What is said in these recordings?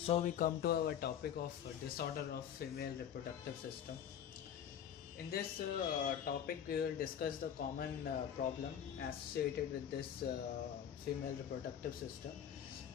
So we come to our topic of disorder of female reproductive system. In this topic, we will discuss the common problem associated with this female reproductive system,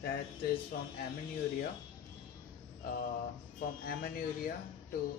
that is from amenorrhea to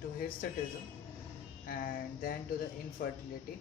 hirsutism, and then to the infertility.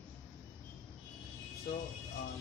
So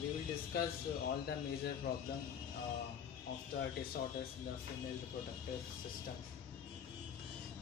we will discuss all the major problem of the disorders in the female reproductive system.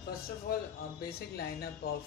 First of all, a basic lineup of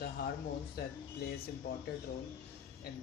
the hormones that plays important role in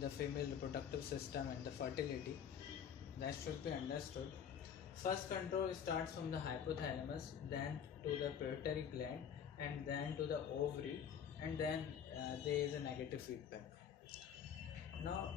the female reproductive system and the fertility, that should be understood. First control starts from the hypothalamus, then to the pituitary gland, and then to the ovary, and then there is a negative feedback. Now,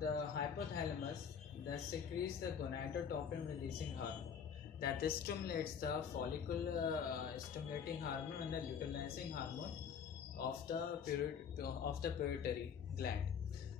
the hypothalamus that secretes the gonadotropin releasing hormone that stimulates the follicle stimulating hormone and the luteinizing hormone of the pituitary gland.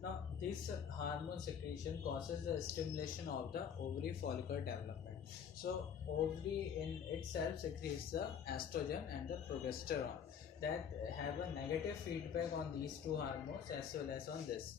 Now, this hormone secretion causes the stimulation of the ovary follicle development. So, ovary in itself secretes the estrogen and the progesterone that have a negative feedback on these two hormones as well as on this.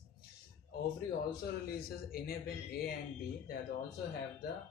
Ovary also releases inhibin A and B that also have the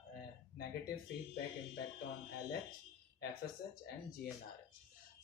negative feedback impact on LH, FSH and GnRH.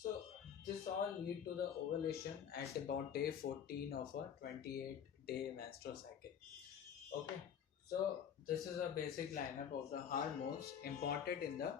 So this all lead to the ovulation at about day 14 of a 28-day menstrual cycle. Okay, so this is a basic lineup of the hormones important in the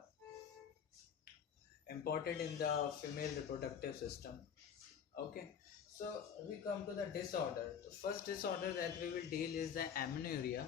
female reproductive system. Okay, so we come to the disorder. The first disorder that we will deal is the amenorrhea.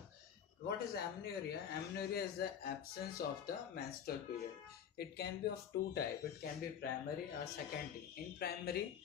What is amenorrhea? Amenorrhea is the absence of the menstrual period. It can be of two types. It can be primary or secondary. In primary,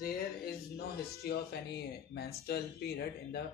there is no history of any menstrual period in the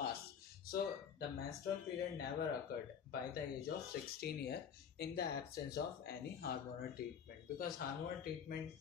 past. So the menstrual period never occurred by the age of 16 years in the absence of any hormonal treatment, because hormonal treatment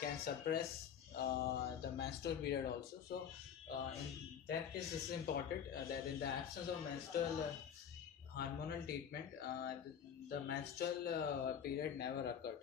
can suppress the menstrual period also. So in that case, this is important that in the absence of menstrual hormonal treatment, the menstrual period never occurred.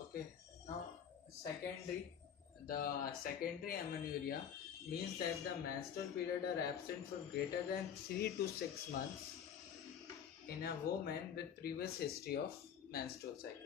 Okay, now secondary, the secondary amenorrhea means that the menstrual period are absent for greater than 3 to 6 months in a woman with previous history of menstrual cycle.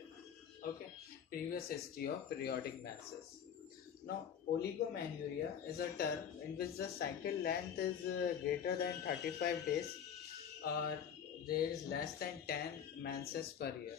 Okay, previous history of periodic menses. Now, oligomenorrhea is a term in which the cycle length is greater than 35 days, or there is less than 10 menses per year.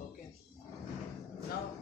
Okay. Now,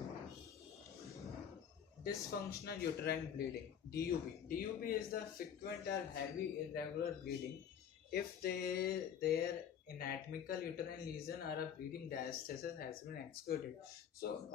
dysfunctional uterine bleeding, DUB. DUB is the frequent or heavy irregular bleeding if their anatomical uterine lesion or a bleeding diastasis has been excluded. So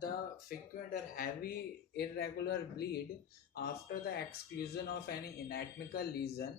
the frequent or heavy irregular bleed after the exclusion of any anatomical lesion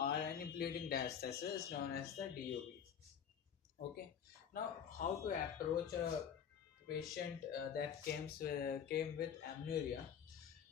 or any bleeding diastasis is known as the DUB. Okay. Now, how to approach a patient that came with amenorrhea.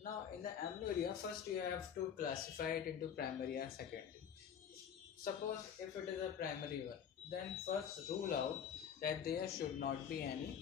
Now, in the amenorrhea, first you have to classify it into primary and secondary. Suppose if it is a primary one, then first rule out that there should not be any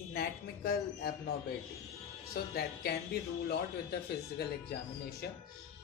anatomical abnormality. So that can be ruled out with the physical examination,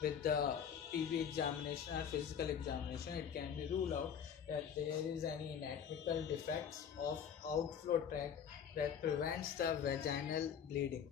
with the PV examination or physical examination. It can be ruled out that there is any anatomical defects of outflow tract that prevents the vaginal bleeding.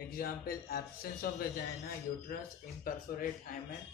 Example: absence of vagina, uterus, imperforate hymen,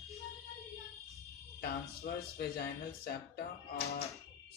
transverse vaginal septa, or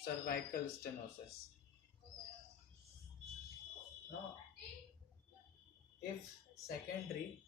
cervical stenosis. Now, if secondary,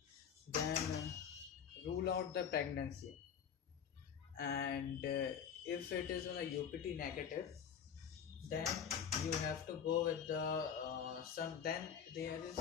then rule out the pregnancy, and if it is on a UPT negative, then you have to go with the some. Then there is,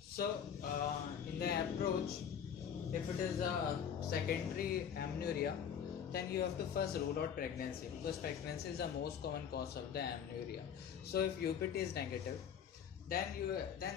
so in the approach, if it is a secondary amenorrhea, then you have to first rule out pregnancy, because pregnancy is the most common cause of the amenorrhea. So if UPT is negative, then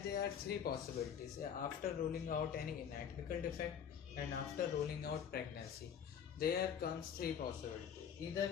there are three possibilities. After ruling out any anatomical defect and after ruling out pregnancy, there comes three possibilities. Either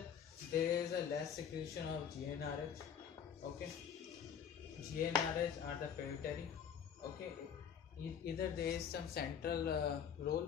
there is a less secretion of GnRH, okay. GnRH are the pituitary, okay. Either there is some central role,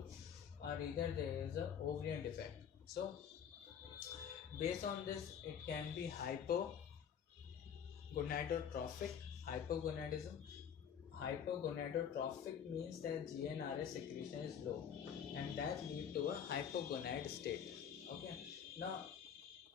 or either there is a ovarian defect. So based on this, it can be hypogonadotrophic, hypogonadism. Hypogonadotrophic means that GnRH secretion is low, and that lead to a hypogonad state. Okay. Now,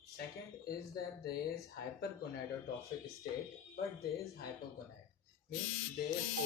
second is that there is hypergonadotrophic state, but there is hypogonad. Means there is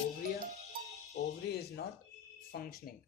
ovary is not functioning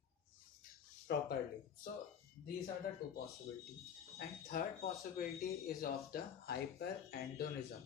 properly. So these are the two possibilities. And third possibility is of the hyperandrogenism.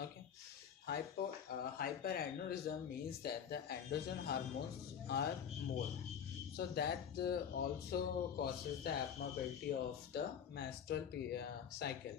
Okay. Hyperandrogenism means that the androgen hormones are more, so that also causes the abnormality of the menstrual cycle.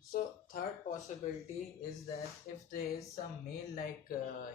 So third possibility is that if there is some male like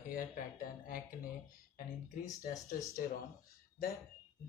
hair pattern, acne, and increased testosterone, then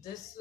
this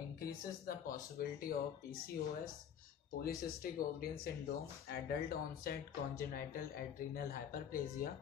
increases the possibility of PCOS, polycystic ovarian syndrome, adult onset congenital adrenal hyperplasia,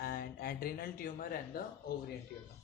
and adrenal tumor and the ovarian tumor.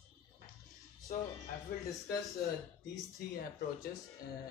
So I will discuss these three approaches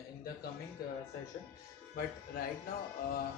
in the coming session. But right now,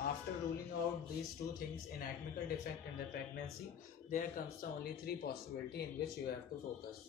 after ruling out these two things, anatomical defect and the pregnancy, there comes the only three possibility in which you have to focus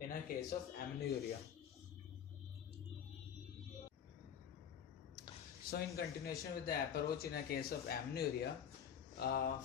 in a case of amenorrhea. So in continuation with the approach in a case of amenorrhea,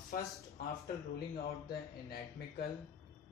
first after ruling out the anatomical,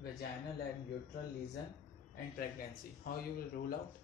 vaginal and uterine lesion and pregnancy, how you will rule out?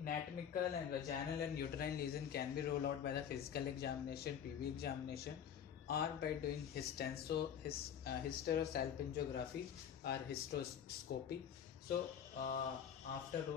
Anatomical and vaginal and uterine lesion can be ruled out by the physical examination, PV examination, or by doing hysterosalpingography or hysteroscopy. So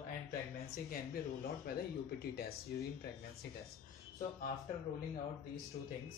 and pregnancy can be ruled out by the UPT test, urine pregnancy test. So after ruling out these two things,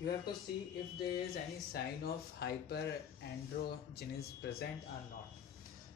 you have to see if there is any sign of hyperandrogenism present or not,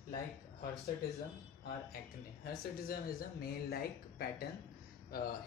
like hirsutism or acne. Hirsutism is a male-like pattern,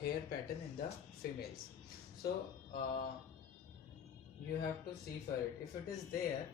hair pattern in the females. So you have to see for it. If it is there,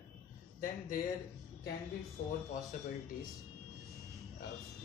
then there can be four possibilities.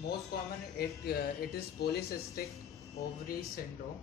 Most common, it is polycystic ovary syndrome,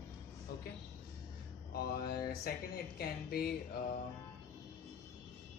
okay. Or second, it can be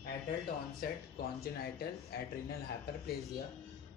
adult onset congenital adrenal hyperplasia.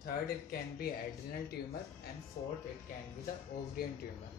Third, it can be adrenal tumor, and fourth, it can be the ovarian tumor.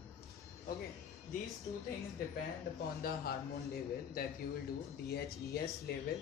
Okay, these two things depend upon the hormone level that you will do, DHES level,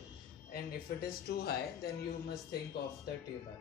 and if it is too high, then you must think of the tumor.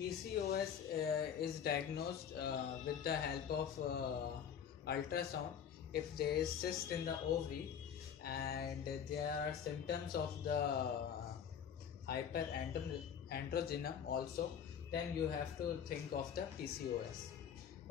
PCOS is diagnosed with the help of ultrasound. If there is cyst in the ovary and there are symptoms of the hyperandrogenism also, then you have to think of the PCOS.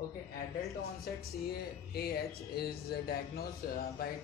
Okay, adult onset CAH is diagnosed by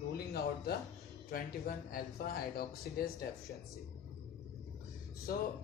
ruling out the 21 alpha hydroxylase deficiency. So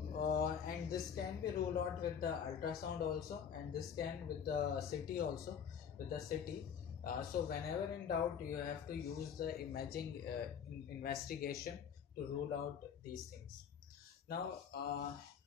and this can be ruled out with the ultrasound also, and this can with the CT also, with the CT. So whenever in doubt, you have to use the imaging investigation to rule out these things. Now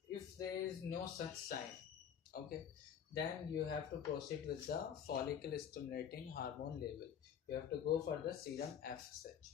if there is no such sign, okay, then you have to proceed with the follicle stimulating hormone level. You have to go for the serum FSH.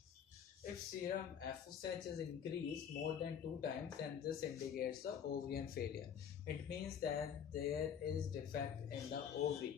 If serum FSH is increased more than 2 times, then this indicates the ovarian failure. It means that there is defect in the ovary.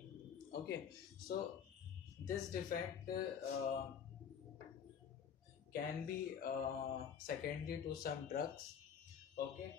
Okay, so this defect can be secondary to some drugs. Okay,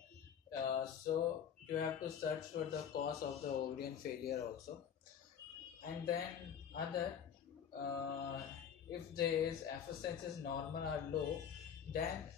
so you have to search for the cause of the ovarian failure also. And then other, if there is FSH is normal or low, then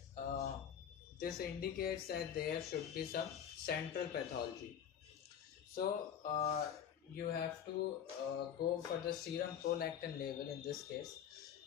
this indicates that there should be some central pathology. So you have to go for the serum prolactin level in this case.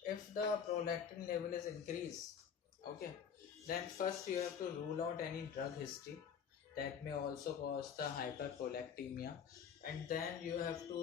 If the prolactin level is increased, okay, Then first you have to rule out any drug history that may also cause the hyperprolactemia, and then you have to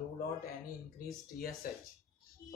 rule out any increased TSH.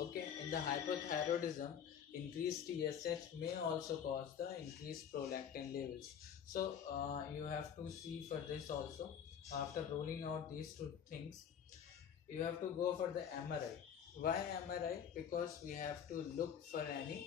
Okay, in the hypothyroidism, increased TSH may also cause the increased prolactin levels. So you have to see for this also. After ruling out these two things, you have to go for the MRI. Why MRI? Because we have to look for any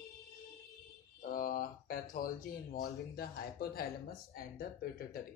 pathology involving the hypothalamus and the pituitary.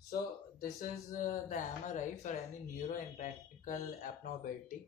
So this is the MRI for any neuroanatomical abnormality.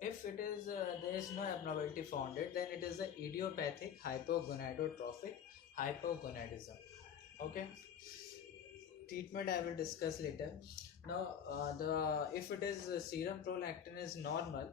If it is there is no abnormality found, then it is the idiopathic hypogonadotrophic hypogonadism. Okay, treatment I will discuss later. Now the if it is serum prolactin is normal,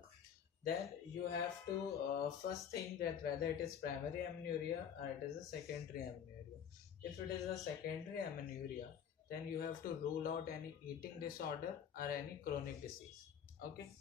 then you have to first think that whether it is primary amenorrhea or it is a secondary amenorrhea. If it is a secondary amenorrhea, then you have to rule out any eating disorder or any chronic disease. Okay,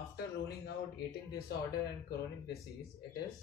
after ruling out eating disorder and chronic disease, it is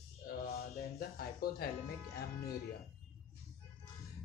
then the hypothalamic amenorrhea.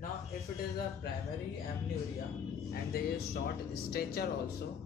Now, if it is a primary amenorrhea and there is short stature also,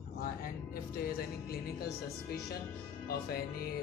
and if there is any clinical suspicion of any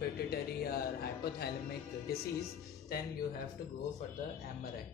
pituitary or hypothalamic disease, then you have to go for the MRI.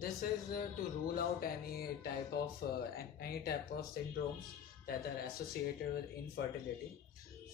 This is to rule out any type of syndromes that are associated with infertility.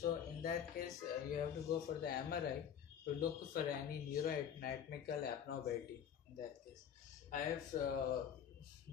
So in that case, you have to go for the MRI to look for any neuroanatomical abnormality. In that case, I have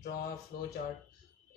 draw a flow chart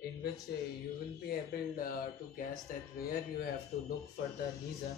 in which you will be able to guess that where you have to look for the lesion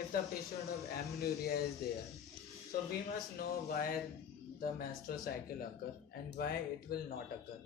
if the patient of amenorrhea is there. So we must know why the menstrual cycle occur and why it will not occur.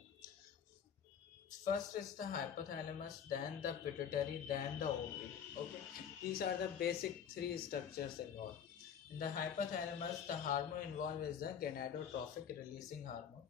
First is the hypothalamus, then the pituitary, then the ovary. Okay, these are the basic three structures involved. In the hypothalamus, the hormone involved is the gonadotrophic releasing hormone,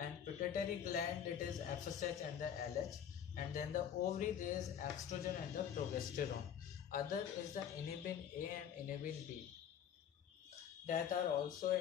and pituitary gland it is FSH and the LH, and then the ovary there is estrogen and the progesterone. Other is the inhibin A and inhibin B that are also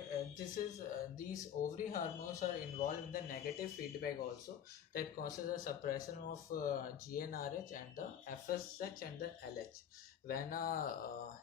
these ovary hormones are involved in the negative feedback also, that causes a suppression of GnRH and the FSH and the LH. When a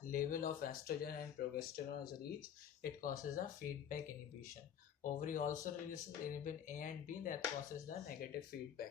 level of estrogen and progesterone is reached, it causes a feedback inhibition. Ovary also releases inhibin A and B that causes the negative feedback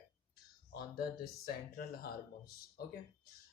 on the this central hormones. Okay,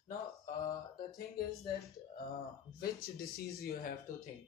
now the thing is that which disease you have to think.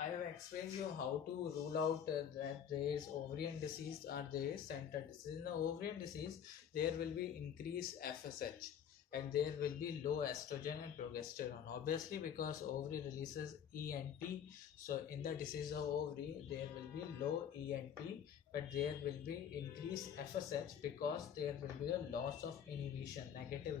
I have explained you how to rule out that there is ovarian disease or there is central disease. In the ovarian disease, there will be increased FSH and there will be low estrogen and progesterone. Obviously, because ovary releases E and P, so in the disease of ovary, there will be low E and P, but there will be increased FSH because there will be a loss of inhibition, negative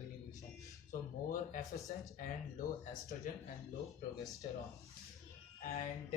inhibition. So more FSH and low estrogen and low progesterone. And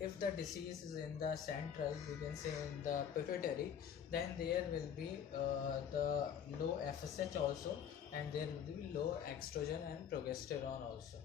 if the disease is in the central, we can say in the pituitary, then there will be the low FSH also, and there will be low estrogen and progesterone also,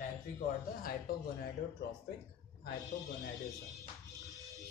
and we got the hypogonadotrophic hypogonadism.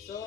So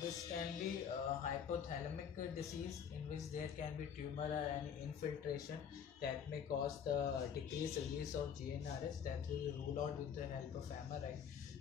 this can be hypothalamic disease in which there can be tumor or any infiltration that may cause the decreased release of GnRH, that will be ruled out with the help of MRI.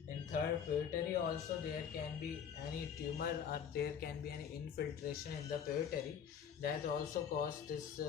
In third pituitary also there can be any tumor or there can be any infiltration in the pituitary that also cause this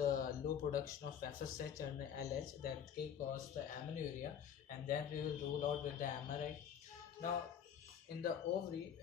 low production of FSH and LH that can cause the amenorrhea, and then we will rule out with the MRI. Now in the ovary,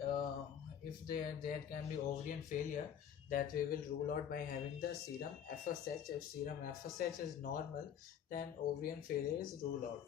if there can be ovarian failure, that we will rule out by having the serum FSH. If serum FSH is normal, then ovarian failure is ruled out.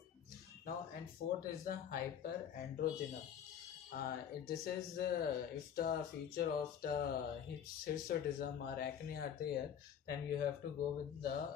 Now and fourth is the hyperandrogenism. This is if the feature of the hirsutism or acne are there, then you have to go with the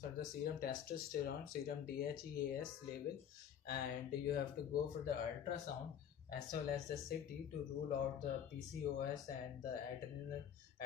for the serum testosterone, serum DHEAS level, and you have to go for the ultrasound as well as the CT to rule out the PCOS and the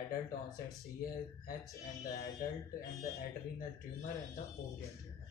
adult onset CAH and the adult and the adrenal tumor and the ovarian tumor.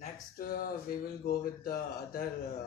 Next, we will go with the other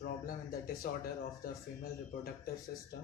problem in the disorder of the female reproductive system,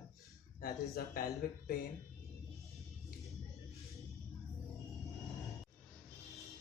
that is the pelvic pain.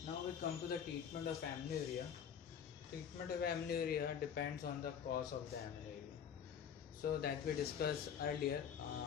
Now we come to the treatment of amenorrhea. Treatment of amenorrhea depends on the cause of the amenorrhea. So that we discussed earlier,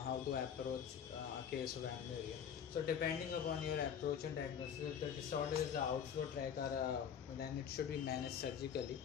how to approach a case of amenorrhea. So depending upon your approach and diagnosis, if the disorder is the outflow tract, or then it should be managed surgically.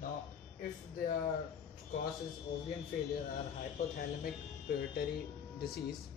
Now, if the cause is ovarian failure or hypothalamic pituitary disease,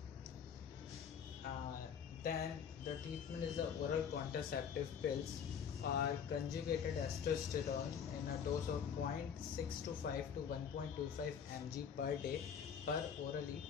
uh, then the treatment is the oral contraceptive pills or conjugated estrogen in a dose of 0.625 to 1.25 mg per day per orally,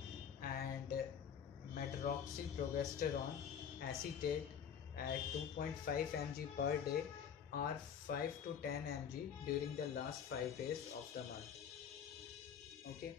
and medroxyprogesterone acetate at 2.5 mg per day or 5 to 10 mg during the last 5 days of the month. Okay,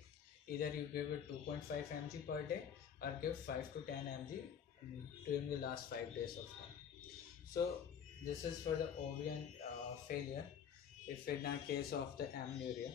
either you give it 2.5 mg per day or give 5 to 10 mg during the last 5 days of month. So this is for the ovarian failure. If in a case of the amenorrhea,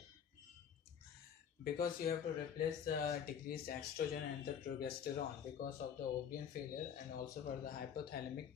because you have to replace the decreased estrogen and the progesterone because of the ovarian failure, and also for the hypothalamic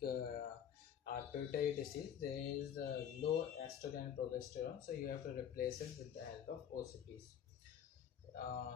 pituitary disease, there is low estrogen and progesterone, so you have to replace it with the help of OCPs.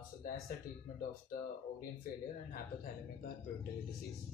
So that's the treatment of the ovarian failure and hypothalamic or pituitary disease.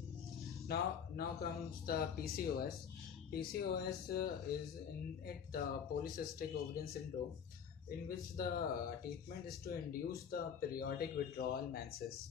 Now comes the PCOS. PCOS is in it the polycystic ovarian syndrome, in which the treatment is to induce the periodic withdrawal menses.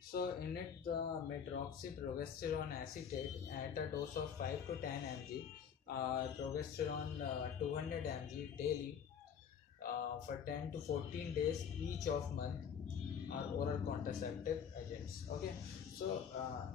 So in it, the medroxyprogesterone acetate at a dose of 5 to 10 mg, progesterone 200 mg daily for 10 to 14 days each of month, are oral contraceptive agents. Okay, so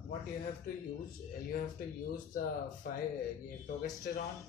what you have to use, you have to use the 5 progesterone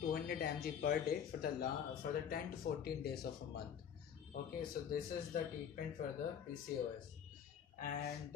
200 mg per day for the 10 to 14 days of a month. Okay, so this is the treatment for the PCOS. And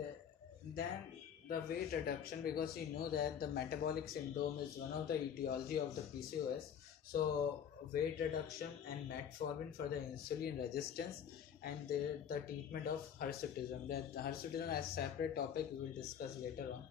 then the weight reduction, because you know that the metabolic syndrome is one of the etiology of the PCOS. So weight reduction and metformin for the insulin resistance, and the treatment of hirsutism. That hirsutism as separate topic we will discuss later on.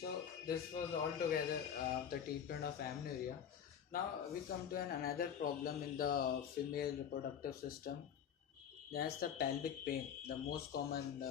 So this was altogether the treatment of amenorrhea. Now we come to another problem in the female reproductive system. That's the pelvic pain, the most common,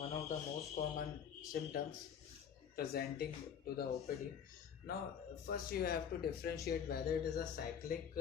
one of the most common symptoms presenting to the OPD. Now, first you have to differentiate whether it is a cyclic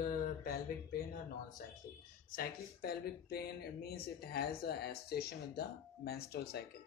pelvic pain or non-cyclic. Cyclic pelvic pain, it means it has an association with the menstrual cycle.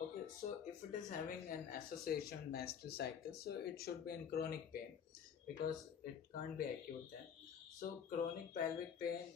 Okay, so if it is having an association menstrual cycle, so it should be in chronic pain, because it can't be acute then. So chronic pelvic pain,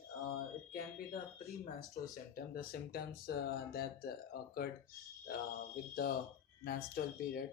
it can be the premenstrual symptom, the symptoms that occurred with the menstrual period,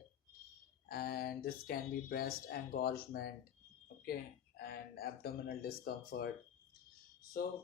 and this can be breast engorgement, okay, and abdominal discomfort. So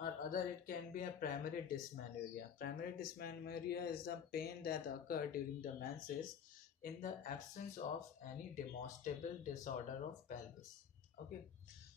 or other, it can be a primary dysmenorrhea. Primary dysmenorrhea is the pain that occur during the menses in the absence of any demonstrable disorder of pelvis. Okay,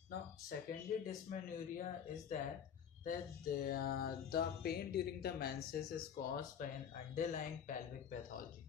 now secondary dysmenorrhea is that the pain during the menses is caused by an underlying pelvic pathology.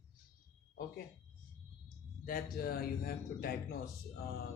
Okay, that you have to diagnose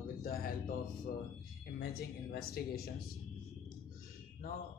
with the help of imaging investigations. Now,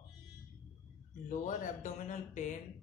lower abdominal pain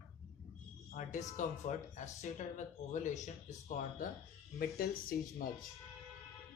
or discomfort associated with ovulation is called the mitral siege merge.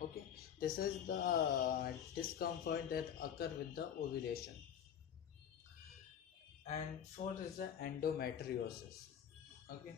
Okay, this is the discomfort that occur with the ovulation. And fourth is the endometriosis. Okay,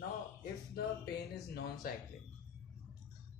now if the pain is non-cyclic,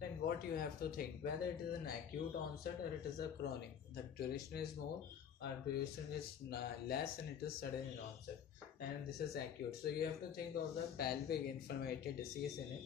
then what you have to think, whether it is an acute onset or it is a chronic. The duration is more or duration is less, and it is sudden in onset, and this is acute. So you have to think of the pelvic inflammatory disease in it.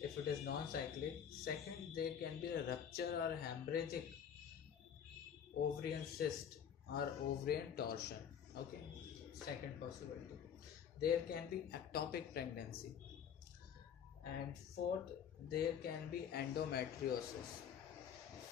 If it is non-cyclic, second, there can be a rupture or hemorrhagic ovarian cyst or ovarian torsion. Okay, second possibility. There can be ectopic pregnancy, And fourth, there can be endometriosis.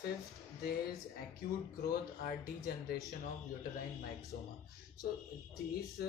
Fifth, there is acute growth or degeneration of uterine myxoma. So these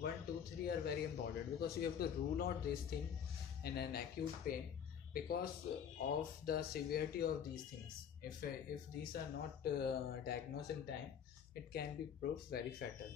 1 2 3 are very important, because you have to rule out this thing in an acute pain because of the severity of these things. If these are not diagnosed in time, it can be proved very fatal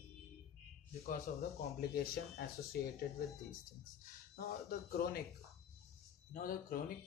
because of the complication associated with these things. Now the chronic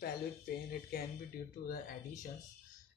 pelvic pain, it can be due to the additions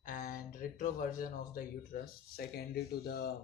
and retroversion of the uterus secondary to the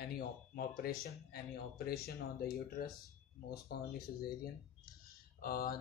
any operation on the uterus, most commonly cesarean.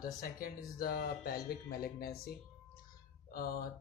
The second is the pelvic malignancy.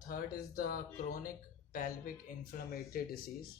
Third is the chronic pelvic inflammatory disease,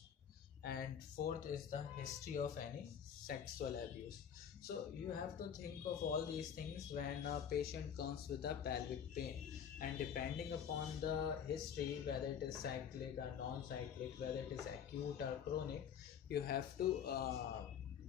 and fourth is the history of any sexual abuse. So you have to think of all these things when a patient comes with a pelvic pain, and depending upon the history, whether it is cyclic or non-cyclic, whether it is acute or chronic, you have to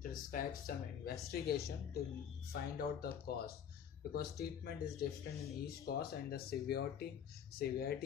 prescribe some investigation to find out the cause, because treatment is different in each cause and the severity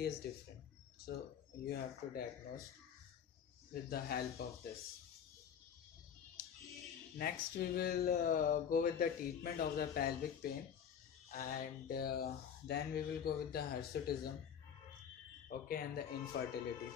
is different. So you have to diagnose with the help of this. Next, we will go with the treatment of the pelvic pain, and then we will go with the hirsutism, okay, and the infertility.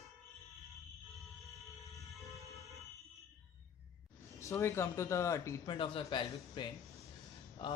So we come to the treatment of the pelvic pain.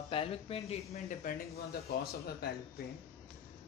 Pelvic pain treatment, depending upon the cause of the pelvic pain,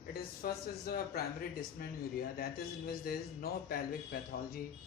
it is first is the primary dysmenorrhea, that is in which there is no pelvic pathology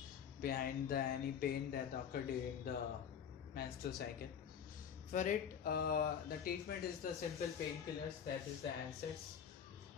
behind the any pain that occur during the menstrual cycle. For it, the treatment is the simple painkillers, that is the NSAIDs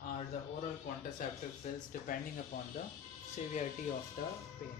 or the oral contraceptive pills, depending upon the severity of the pain.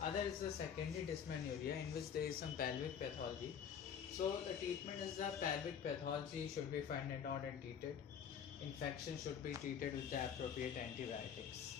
Other is the secondary dysmenorrhea, in which there is some pelvic pathology. So the treatment is the pelvic pathology should be found out and treated. Infection should be treated with the appropriate antibiotics.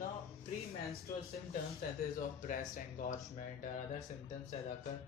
Now, premenstrual symptoms, that is of breast engorgement or other symptoms that occur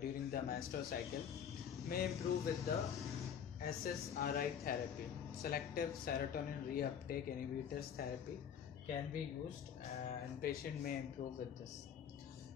during the menstrual cycle, may improve with the SSRI therapy. Selective serotonin reuptake inhibitors therapy can be used, and patient may improve with this.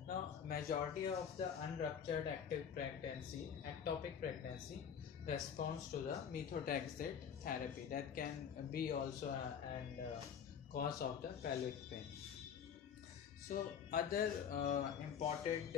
Now, majority of the unruptured ectopic pregnancy responds to the methotrexate therapy. That can be also an cause of the pelvic pain. So, other important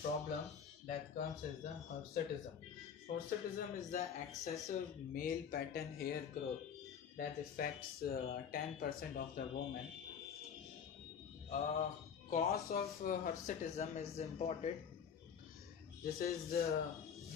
problem that comes is the hirsutism. Hirsutism is the excessive male pattern hair growth that affects 10% of the women. uh, Cause of hirsutism is important. This is the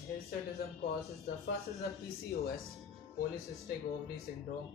hirsutism causes. The first is the PCOS, polycystic ovary syndrome.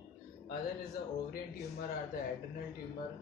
Other is the ovarian tumor or the adrenal tumor,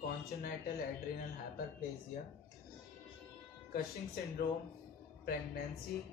congenital adrenal hyperplasia, Cushing syndrome, pregnancy,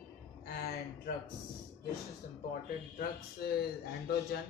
and drugs. This is important. Drugs is androgen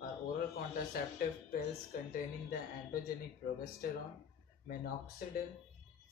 or oral contraceptive pills containing the androgenic progesterone, minoxidil,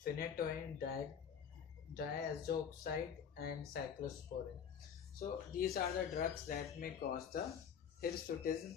phenytoin, diazoxide, and cyclosporin. So these are the drugs that may cause the hirsutism.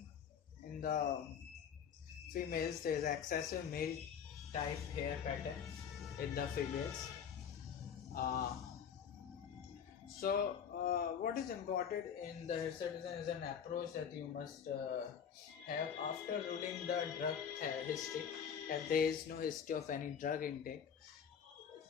In the females, there is excessive male type hair pattern in the females. Uh, what is important in the hirsutism is an approach that you must have after ruling the drug history, and there is no history of any drug intake.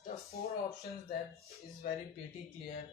The four options that is very pretty clear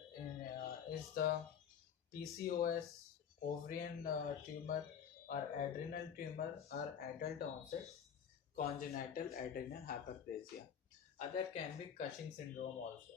is the PCOS, ovarian tumor, or adrenal tumor, or adult onset congenital adrenal hyperplasia. Other can be Cushing syndrome also.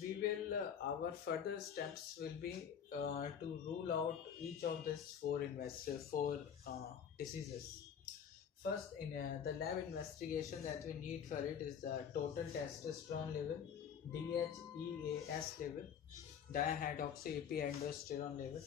We will our further steps will be to rule out each of these four diseases. First, in the lab investigation that we need for it is the total testosterone level, DHEAS level, dihydroxyepiandrosterone level,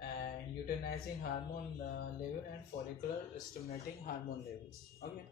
and luteinizing hormone level, and follicular stimulating hormone levels. Okay.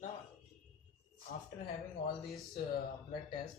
Now, after having all these blood tests,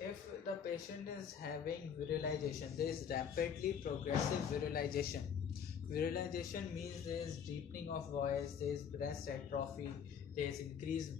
if the patient is having virilization, there is rapidly progressive virilization. Virilization means there is deepening of voice, there is breast atrophy, there is increased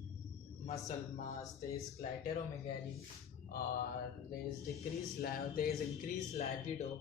muscle mass, there is clitoromegaly, or there is increased libido.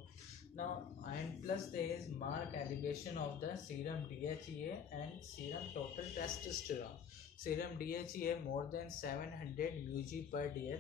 Now, and plus there is marked elevation of the serum DHEA and serum total testosterone. Serum DHEA more than 700 mg per dl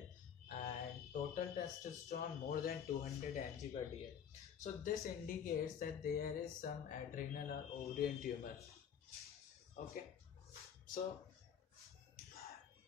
and total testosterone more than 200 mg per dl. So this indicates that there is some adrenal or ovarian tumor. Okay, so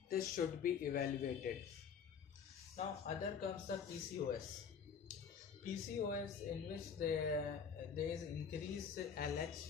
this should be evaluated. Now other comes the PCOS. PCOS in which there is increased LH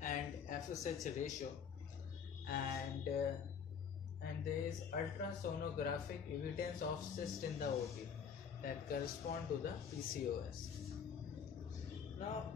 and FSH ratio, and there is ultrasonographic evidence of cyst in the OT that correspond to the PCOS. Now,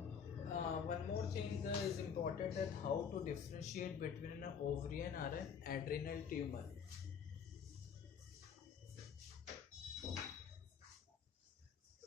one more thing is important, that how to differentiate between an ovarian or an adrenal tumor.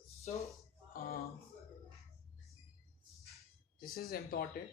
So, this is important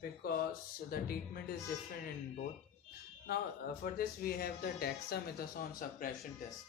because the treatment is different in both. Now, for this we have the dexamethasone suppression test.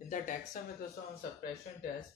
In the dexamethasone suppression test,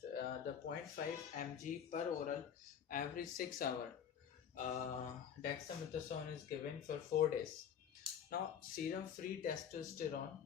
the 0.5 mg per oral every 6 hours, dexamethasone is given for 4 days. Now, serum free testosterone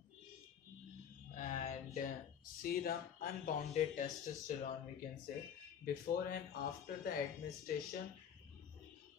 and serum unbounded testosterone, we can say, before and after the administration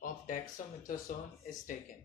of dexamethasone is taken.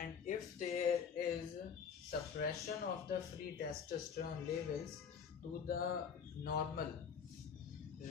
And if there is suppression of the free testosterone levels to the normal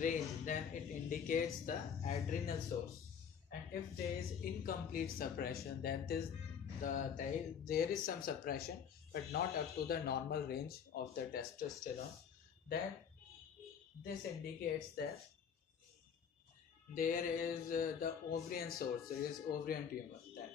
range, then it indicates the adrenal source. And if there is incomplete suppression, that is there is some suppression but not up to the normal range of the testosterone, then this indicates that there is the ovarian source, there is ovarian tumor. Then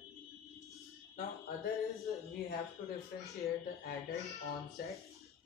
now other is we have to differentiate the adult onset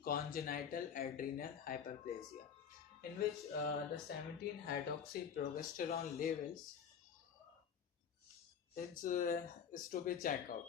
congenital adrenal hyperplasia, in which the 17 hydroxyprogesterone levels is to be checked out.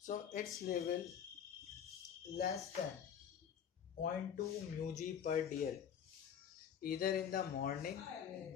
So its level less than 0.2 mg per dl, either in the morning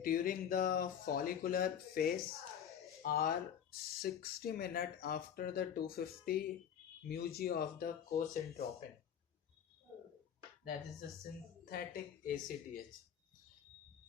during the follicular phase or 60 minutes after the 250 mg of the cosentropin, that is the synthetic ACTH.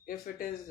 If it is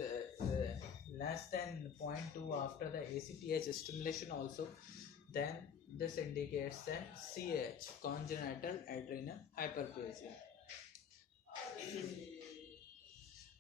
less than 0.2 after the ACTH stimulation also, then this indicates that CH, congenital adrenal hyperplasia.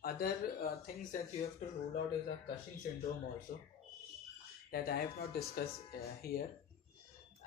Other things that you have to rule out is the Cushing syndrome also, that I have not discussed here.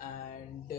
And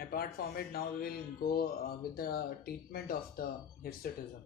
apart from it, now we will go with the treatment of the hirsutism.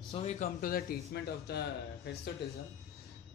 So we come to the treatment of the hirsutism,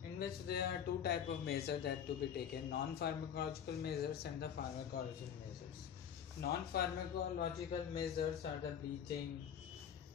in which there are two types of measures that to be taken: non-pharmacological measures and the pharmacological measures. Non-pharmacological measures are the bleaching,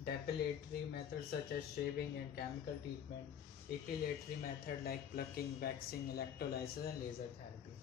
depilatory methods such as shaving and chemical treatment, epilatory method like plucking, waxing, electrolysis and laser therapy.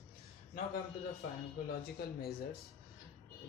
Now come to the pharmacological measures.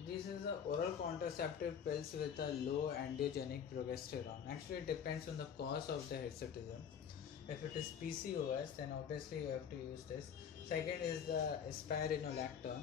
This is the oral contraceptive pills with a low androgenic progesterone. Actually, it depends on the cause of the hirsutism. If it is PCOS, then obviously you have to use this. Second is the spironolactone.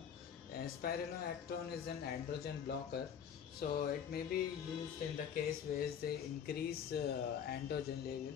Spironolactone is an androgen blocker, so it may be used in the case where they increase androgen level.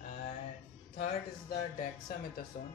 And third is the dexamethasone.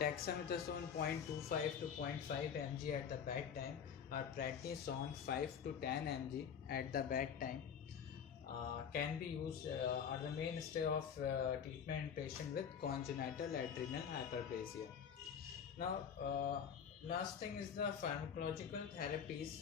Dexamethasone 0.25 to 0.5 mg at the bedtime, or prednisone 5 to 10 mg at the bedtime. Can be used are the mainstay of treatment in patient with congenital adrenal hyperplasia. Now, last thing is the pharmacological therapies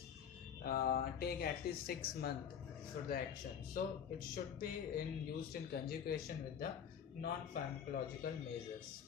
take at least 6 months for the action. So it should be used in conjugation with the non-pharmacological measures.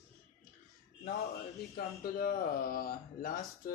Now we come to the last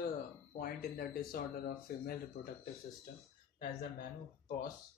point in the disorder of female reproductive system, as the menopause.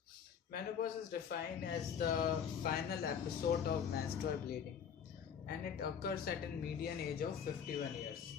Menopause is defined as the final episode of menstrual bleeding, and it occurs at a median age of 51 years.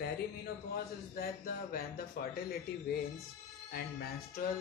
Perimenopause is that when the fertility wanes and menstrual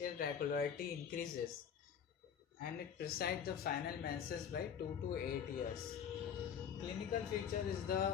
irregularity increases, and it precedes the final menses by 2 to 8 years. Clinical feature is the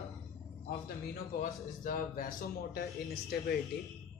of the menopause is the vasomotor instability,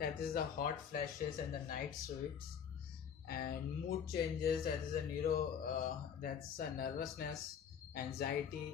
that is the hot flashes and the night sweats, and mood changes, that is a that's a nervousness, anxiety,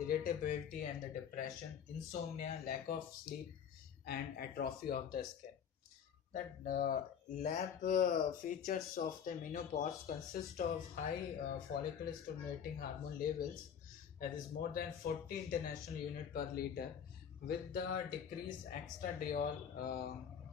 irritability and the depression, insomnia, lack of sleep, and atrophy of the skin. That lab features of the menopause consist of high follicle stimulating hormone levels, that is more than 40 international unit per liter, with the decreased estradiol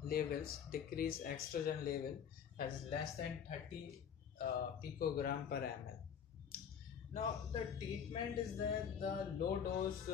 levels, decreased estrogen level, that is less than 30 picogram per ml. Now the treatment is that the low dose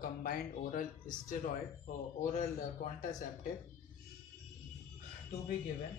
combined oral steroid or oral contraceptive to be given.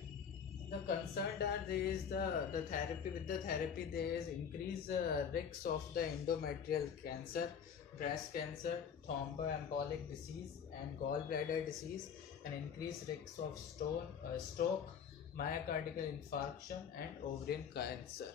The concerned are there is the therapy, with the therapy there is increased risks of the endometrial cancer, breast cancer, thromboembolic disease and gallbladder disease, and increased risks of stroke, myocardial infarction and ovarian cancer.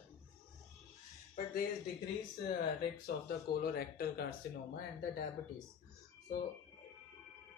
But there is decreased risks of the colorectal carcinoma and the diabetes. So,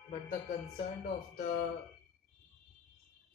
but the concern of the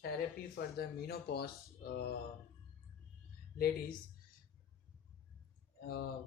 therapy for the menopause ladies uh,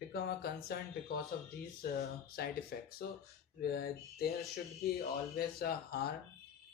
become a concern because of these side effects. So there should be always a harm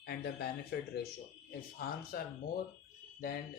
and a benefit ratio. If harms are more, then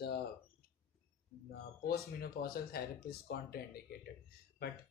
the postmenopausal therapy is contraindicated. But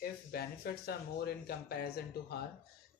if benefits are more in comparison to harm,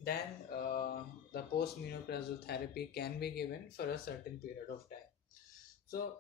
then the postmenopausal therapy can be given for a certain period of time. So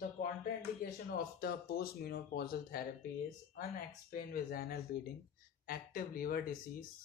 the contraindication of the postmenopausal therapy is unexplained vaginal bleeding, active liver disease,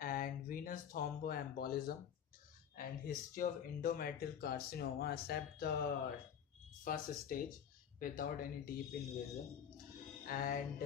and venous thromboembolism, and history of endometrial carcinoma except the first stage without any deep invasion, and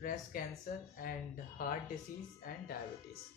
breast cancer and heart disease and diabetes.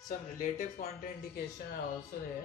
Some relative contraindication are also there.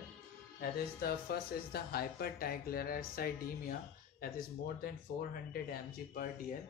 That is, the first is the hypertriglyceridemia, that is more than 400 mg per dl,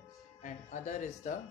and other is the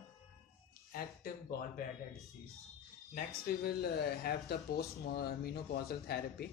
active gallbladder disease. Next, we will have the post-menopausal therapy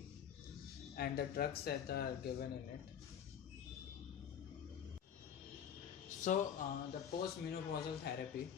and the drugs that are given in it. So, the post-menopausal therapy.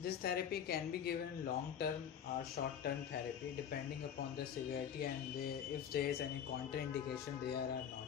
This therapy can be given long-term or short-term therapy depending upon the severity and if there is any contraindication there or not.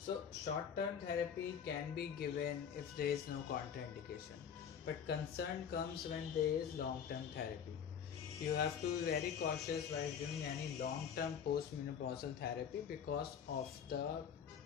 So short-term therapy can be given if there is no contraindication, but concern comes when there is long-term therapy. You have to be very cautious while giving any long-term postmenopausal therapy because of the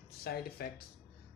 side effects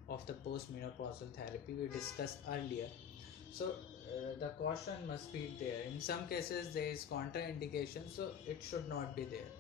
of the postmenopausal therapy we discussed earlier. So the caution must be there. In some cases there is contraindication, so it should not be there.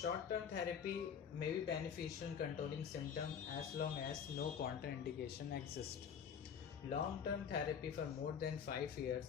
Short-term therapy may be beneficial in controlling symptoms as long as no contraindication exists. Long-term therapy for more than 5 years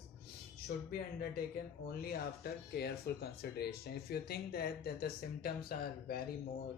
should be undertaken only after careful consideration. If you think that the symptoms are very more,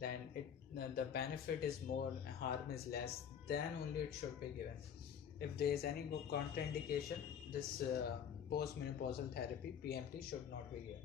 then the benefit is more, harm is less, then only it should be given. If there is any contraindication, this postmenopausal therapy PMT should not be given.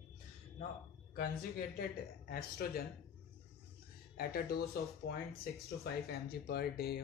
Now, conjugated estrogen at a dose of 0.6 to 5 mg per day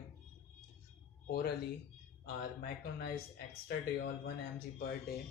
orally, or micronized estradiol 1 mg per day,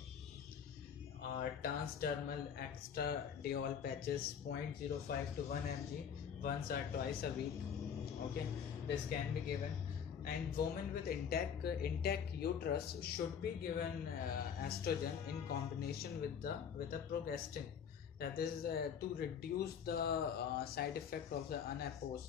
or transdermal estradiol patches 0.05 to 1 mg once or twice a week. Okay, this can be given. And women with intact uterus should be given estrogen in combination with the progestin, that is to reduce the side effect of the unopposed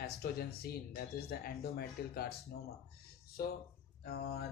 estrogen seen, that is the endometrial carcinoma. So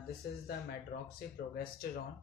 this is the medroxyprogesterone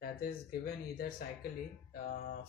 that is given either cyclically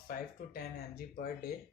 5 to 10 mg per day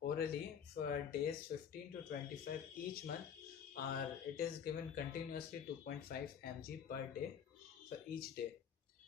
orally for days 15 to 25 each month, or it is given continuously 2.5 mg per day for each day.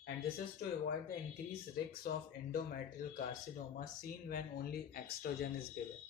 And this is to avoid the increased risks of endometrial carcinoma seen when only estrogen is given.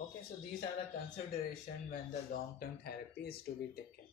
Okay, so these are the consideration when the long-term therapy is to be taken.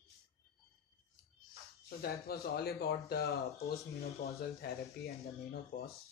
So that was all about the postmenopausal therapy and the menopause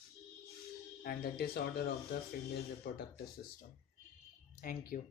and the disorder of the female reproductive system. Thank you.